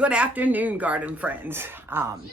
Good afternoon, garden friends.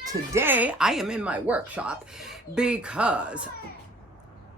Today I am in my workshop because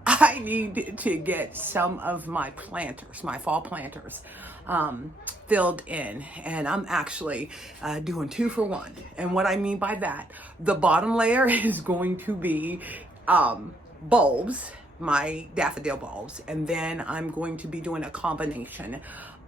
I need to get some of my planters, my fall planters, filled in. And I'm actually doing 2 for 1. And what I mean by that, the bottom layer is going to be bulbs, my daffodil bulbs. And then I'm going to be doing a combination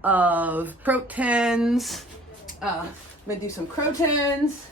of Crotons. I'm gonna do some Crotons,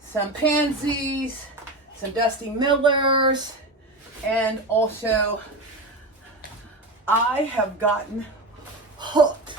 some pansies, some Dusty Millers, and also I have gotten hooked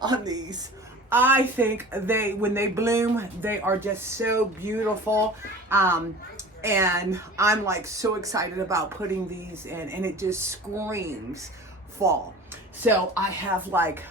on these. I think when they bloom, they are just so beautiful. And I'm like so excited about putting these in, and it just screams fall. So I have like,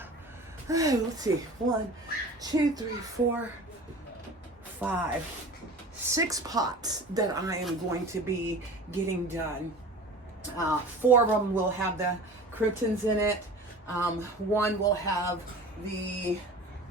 let's see, 1, 2, 3, 4, 5, 6 pots that I am going to be getting done. 4 of them will have the Crotons in it. 1 will have the,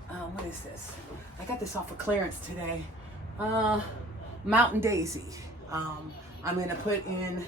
what is this? I got this off of clearance today. Mountain Daisy. I'm gonna put in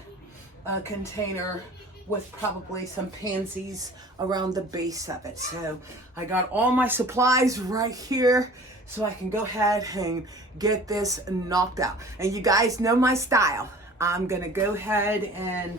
a container with probably some pansies around the base of it. So I got all my supplies right here so I can go ahead and get this knocked out. And you guys know my style. I'm gonna go ahead and,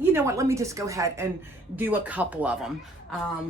you know what, let me just go ahead and do a couple of them.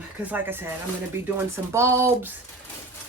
Because like I said, I'm gonna be doing some bulbs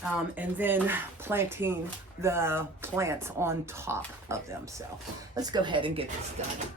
and then planting the plants on top of them. So let's go ahead and get this done.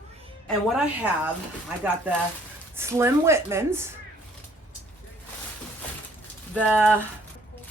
And what I have, I got the Slim Whitmans, the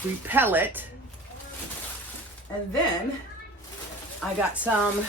Repellent, and then I got some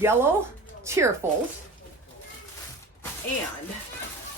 yellow Cheerfuls, and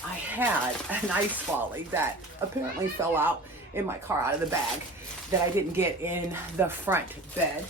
I had an ice volley that apparently fell out in my car out of the bag that I didn't get in the front bed.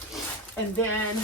And then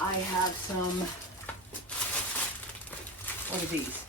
I have some, what are these?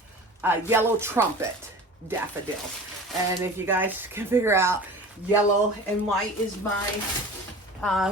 Yellow Trumpet daffodils. And if you guys can figure out, yellow and white is my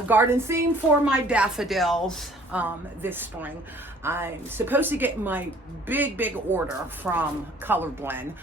garden theme for my daffodils this spring. I'm supposed to get my big order from Color Blend.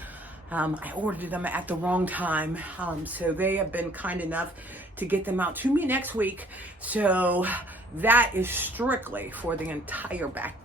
I ordered them at the wrong time, so they have been kind enough to get them out to me next week. So that is strictly for the entire back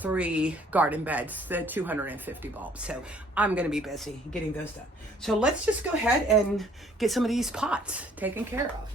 3 garden beds, the 250 bulbs. So I'm gonna be busy getting those done. So let's just go ahead and get some of these pots taken care of.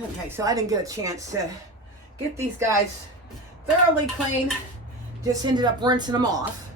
Okay, so I didn't get a chance to get these guys thoroughly clean. Just ended up rinsing them off.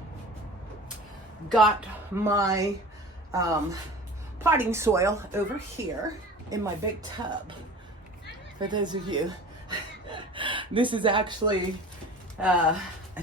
Got my potting soil over here in my big tub. For those of you, this is actually a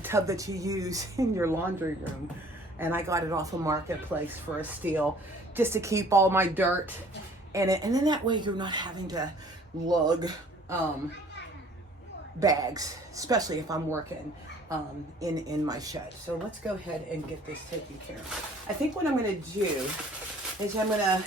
tub that you use in your laundry room. And I got it off of Marketplace for a steal just to keep all my dirt in it. And then that way you're not having to lug bags, especially if I'm working in my shed. So let's go ahead and get this taken care of. I think what I'm gonna do is I'm gonna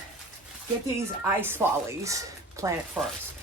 get these ice follies planted first.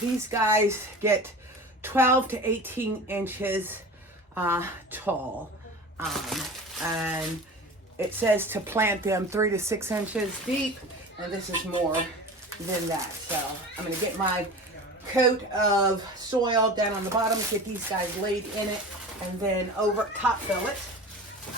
These guys get 12 to 18 inches tall. And it says to plant them 3 to 6 inches deep, and this is more than that. So I'm gonna get my coat of soil down on the bottom, get these guys laid in it, and then over top fill it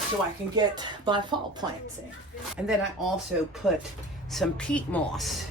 so I can get my fall plants in. And then I also put some peat moss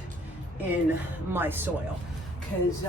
in my soil, because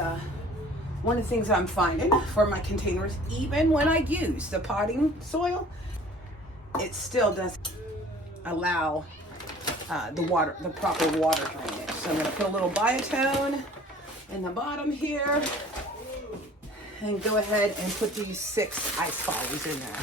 one of the things I'm finding for my containers, even when I use the potting soil, it still doesn't allow the proper water drainage. So I'm gonna put a little biotone in the bottom here and go ahead and put these 6 ice follies in there.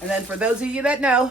And then for those of you that know,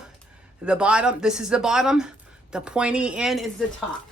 the bottom, this is the bottom, the pointy end is the top.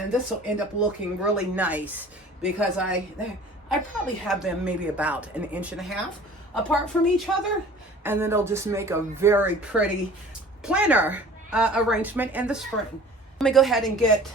And this will end up looking really nice because I probably have them maybe about 1.5 inches apart from each other, and then it'll just make a very pretty planter arrangement in the spring. Let me go ahead and get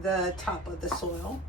the top of the soil.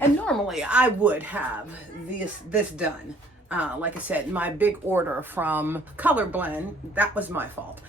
And normally I would have this done. Like I said, my big order from Color Blend, that was my fault.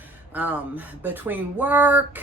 Between work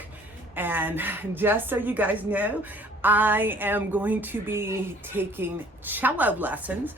and just so you guys know, I am going to be taking cello lessons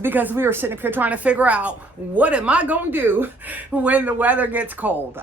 because we were sitting up here trying to figure out what am I going to do when the weather gets cold.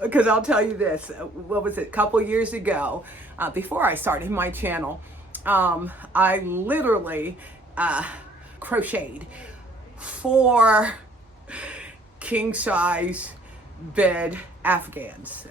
Because I'll tell you this, what was it, a couple years ago, before I started my channel, I literally crocheted 4 king size bed Afghans.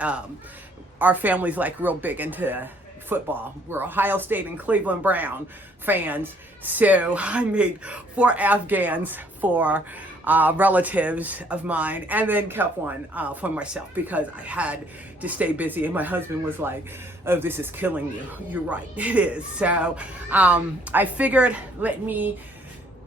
Our family's like real big into football. We're Ohio State and Cleveland Brown fans. So I made 4 Afghans for relatives of mine, and then kept one for myself because I had to stay busy. And my husband was like, "Oh, this is killing you." You're right, it is. So I figured, let me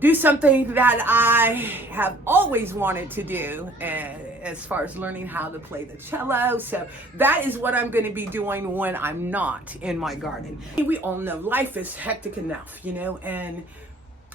do something that I have always wanted to do as far as learning how to play the cello. So that is what I'm going to be doing when I'm not in my garden. We all know life is hectic enough, you know, and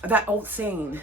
that old saying,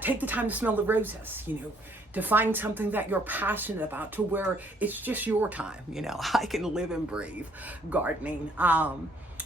take the time to smell the roses, you know, to find something that you're passionate about to where it's just your time. You know, I can live and breathe gardening.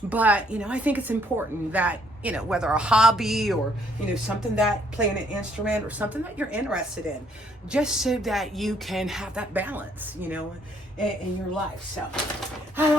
But, you know, I think it's important that, you know, whether a hobby or, you know, something that playing an instrument or something that you're interested in, just so that you can have that balance, you know, in your life. So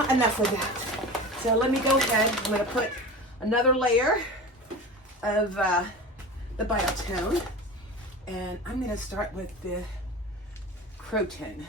enough of that. So let me go ahead. I'm going to put another layer of the biotone, and I'm going to start with the Croton.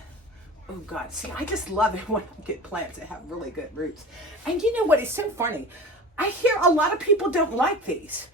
Oh God, see, I just love it when I get plants that have really good roots. And you know what, it's so funny. I hear a lot of people don't like these.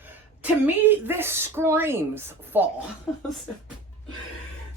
To me, this screams fall.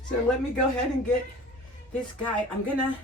So let me go ahead and get this guy. I'm gonna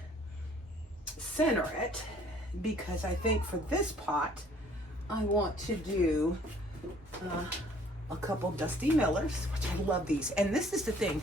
center it because I think for this pot, I want to do a couple Dusty Millers, which I love these. And this is the thing.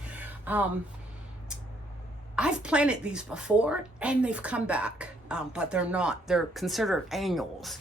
I've planted these before and they've come back, but they're considered annuals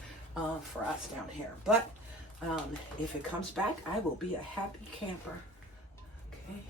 for us down here. But if it comes back, I will be a happy camper. Okay.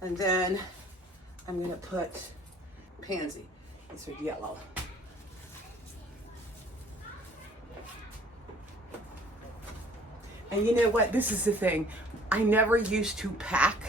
And then I'm gonna put pansy. These are yellow. And you know what? This is the thing. I never used to pack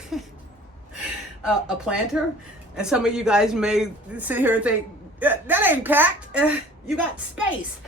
a planter. And some of you guys may sit here and think, that ain't packed. You got space.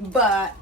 But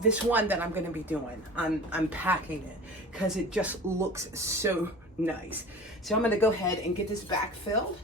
this one that I'm going to be doing, I'm packing it because it just looks so nice. So I'm going to go ahead and get this back filled.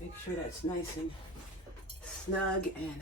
Make sure that's nice and snug and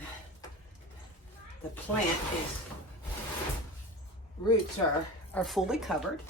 the plant roots are fully covered.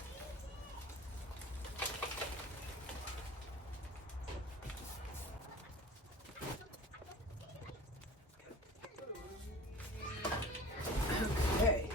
Okay,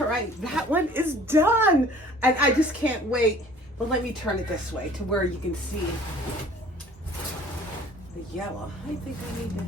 all right, that one is done. And I just can't wait. But let me turn it this way to where you can see the yellow. I think I need to,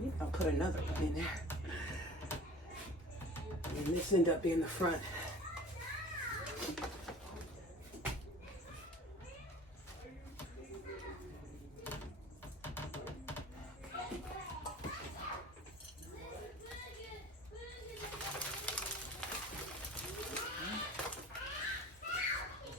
maybe I'll put another one in there. And this ended up being the front.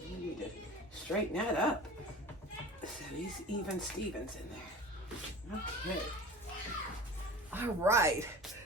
You need to straighten that up. So these even Stevens in there. Okay. All right,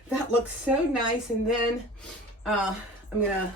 that looks so nice. And then I'm gonna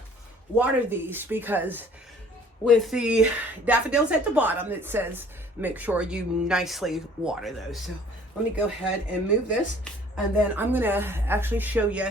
water these because with the daffodils at the bottom, it says make sure you nicely water those. So let me go ahead and move this. And then I'm gonna actually show you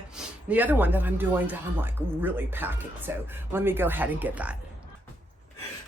the other one that I'm doing that I'm like really packing. So let me go ahead and get that.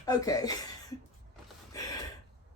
Okay,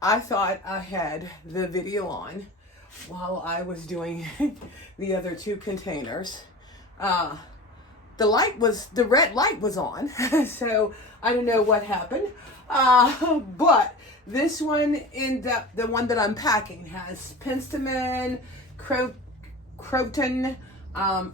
I thought I had the video on while I was doing the other two containers. The red light was on, so I don't know what happened. But this one, the one that I'm packing, has penstemon, Croton.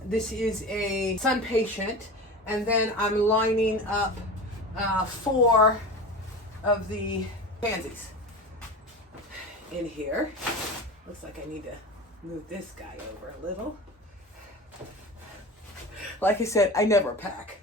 This is a sun patient, and then I'm lining up 4 of the pansies in here. Looks like I need to move this guy over a little. Like I said, I never pack.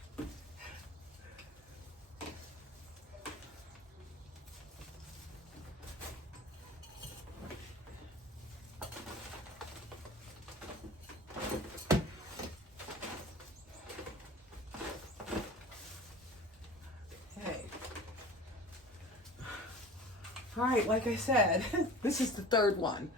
All right, like I said, this is the 3rd one.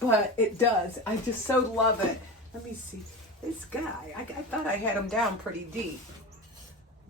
But it does. I just so love it. Let me see. This guy, I thought I had him down pretty deep.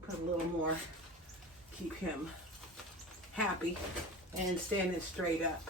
Put a little more, keep him happy and standing straight up.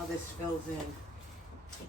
All this fills in.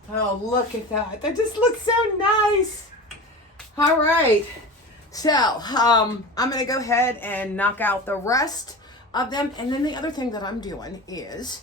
Oh, look at that. That just looks so nice. All right. So, I'm going to go ahead and knock out the rest of them. And then the other thing that I'm doing is,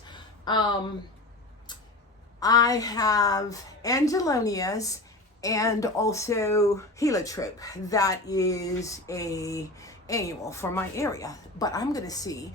I have angelonias and also heliotrope. That is a annual for my area. But I'm going to see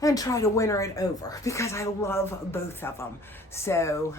and try to winter it over because I love both of them. So,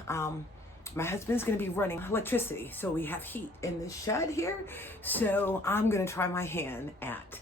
my husband's going to be running electricity, so we have heat in the shed here. So I'm going to try my hand at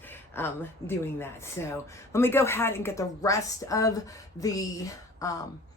doing that. So let me go ahead and get the rest of the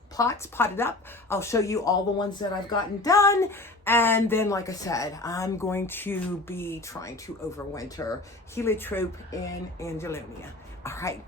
pots potted up. I'll show you all the ones that I've gotten done. And then, like I said, I'm going to be trying to overwinter heliotrope and angelonia. All right.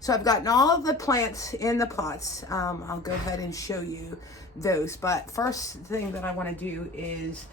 So I've gotten all of the plants in the pots. I'll go ahead and show you those. But first thing that I want to do is,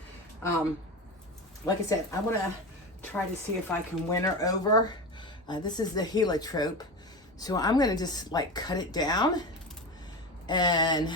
like I said, I want to try to see if I can winter over. This is the heliotrope. So I'm going to just like cut it down, and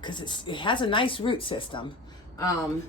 because it has a nice root system. And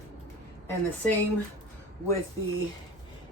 the same with the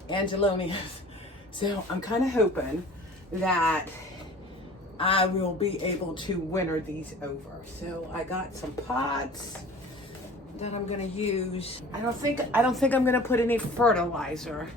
angelonias. So I'm kind of hoping that I will be able to winter these over. So I got some pots that I'm gonna use. I don't think I'm gonna put any fertilizer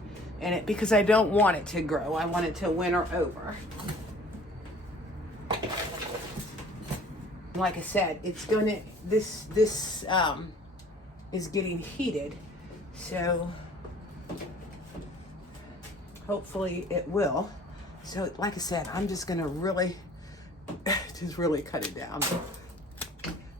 in it because I don't want it to grow. I want it to winter over. Like I said, it's gonna this is getting heated, so hopefully it will. So like I said, I'm just gonna really cut it down.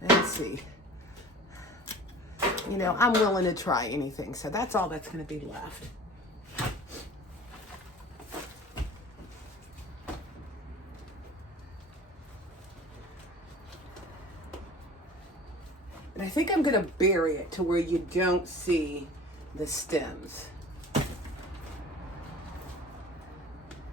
Let's see. You know, I'm willing to try anything, so that's all that's gonna be left. And I think I'm gonna bury it to where you don't see the stems.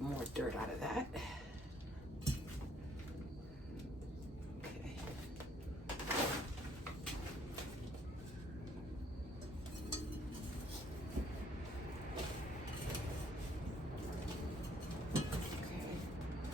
More dirt out of that. Okay.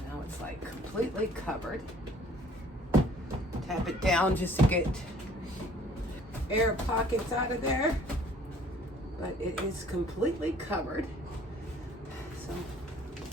Now it's like completely covered. Tap it down just to get air pockets out of there. But it is completely covered. So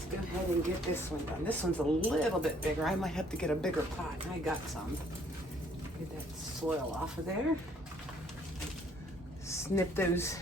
go ahead and get this one done. This one's a little bit bigger. I might have to get a bigger pot. I got some. Get that soil off of there. Snip those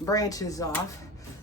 branches off.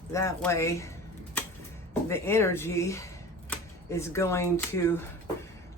That way the energy is going to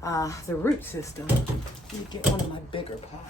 the root system. Let me get one of my bigger pots.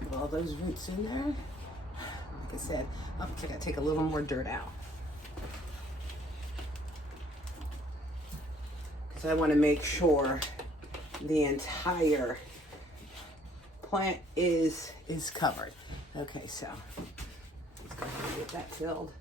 Put all those roots in there. Like I said, I gotta take a little more dirt out, because I want to make sure the entire plant is covered. Okay, so let's go ahead and get that filled.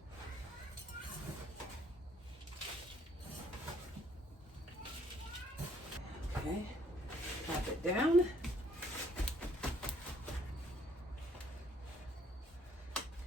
Okay, pop it down.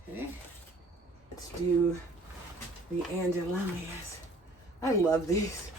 Okay, let's do the Angelonias. I love these.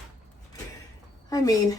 I mean,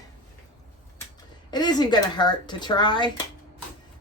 it isn't gonna hurt to try.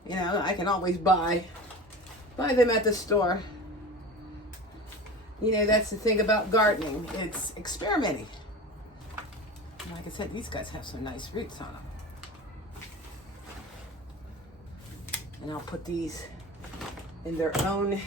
You know, I can always buy them at the store. You know, that's the thing about gardening. It's experimenting. Like I said, these guys have some nice roots on them. And I'll put these in their own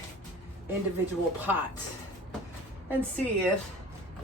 individual pots and see if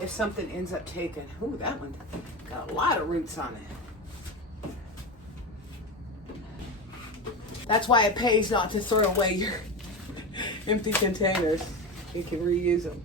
something ends up taking. Ooh, that one got a lot of roots on it. That's why it pays not to throw away your empty containers. You can reuse them.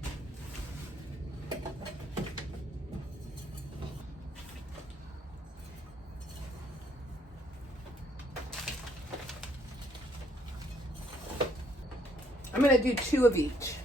I'm going to do 2 of each.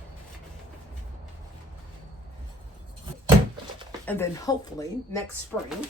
And then hopefully next spring,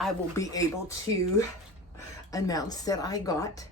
I will be able to announce that I got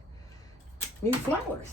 new flowers.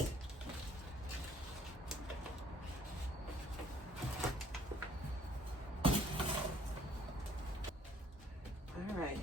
All right,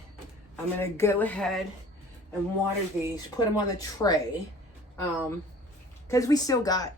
I'm going to go ahead and water these, put them on the tray. Because we still got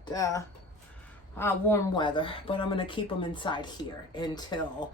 warm weather, but I'm going to keep them inside here until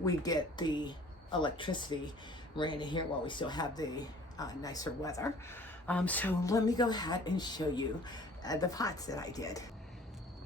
we get the electricity ran in here while we still have the nicer weather. So let me go ahead and show you the pots that I did.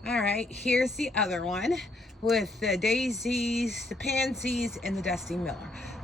All right, here's the other one with the daisies, the pansies, and the Dusty Miller.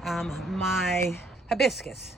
My hibiscus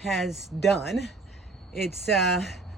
has done its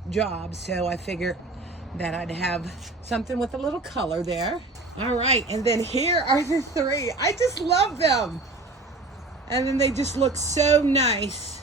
job, so I figured that I'd have something with a little color there. All right, and then here are the 3. I just love them. And then they just look so nice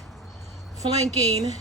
flanking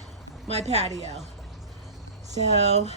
my patio. So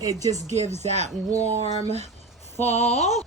it just gives that warm fall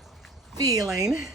feeling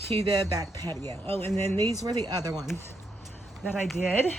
to the back patio. Oh, and then these were the other ones that I did.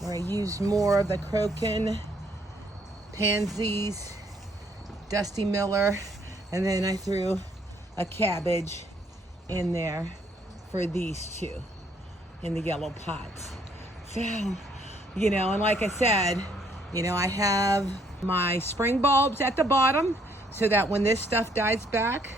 Where I used more of the Crotons, pansies, Dusty Miller, and then I threw a cabbage in there for these 2 in the yellow pots. So, you know, and like I said, you know, I have my spring bulbs at the bottom so that when this stuff dies back,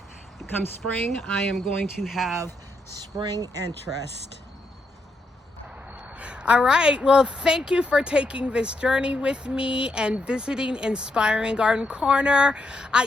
come spring, I am going to have spring interest. All right, well, thank you for taking this journey with me and visiting Inspiring Garden Corner.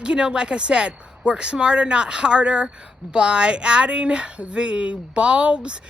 You know, like I said, work smarter, not harder. By adding the bulbs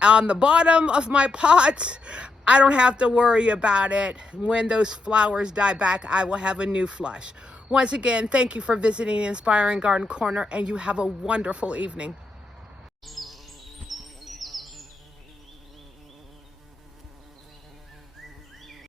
on the bottom of my pots, I don't have to worry about it. When those flowers die back, I will have a new flush. Once again, thank you for visiting Inspiring Garden Corner, and you have a wonderful evening.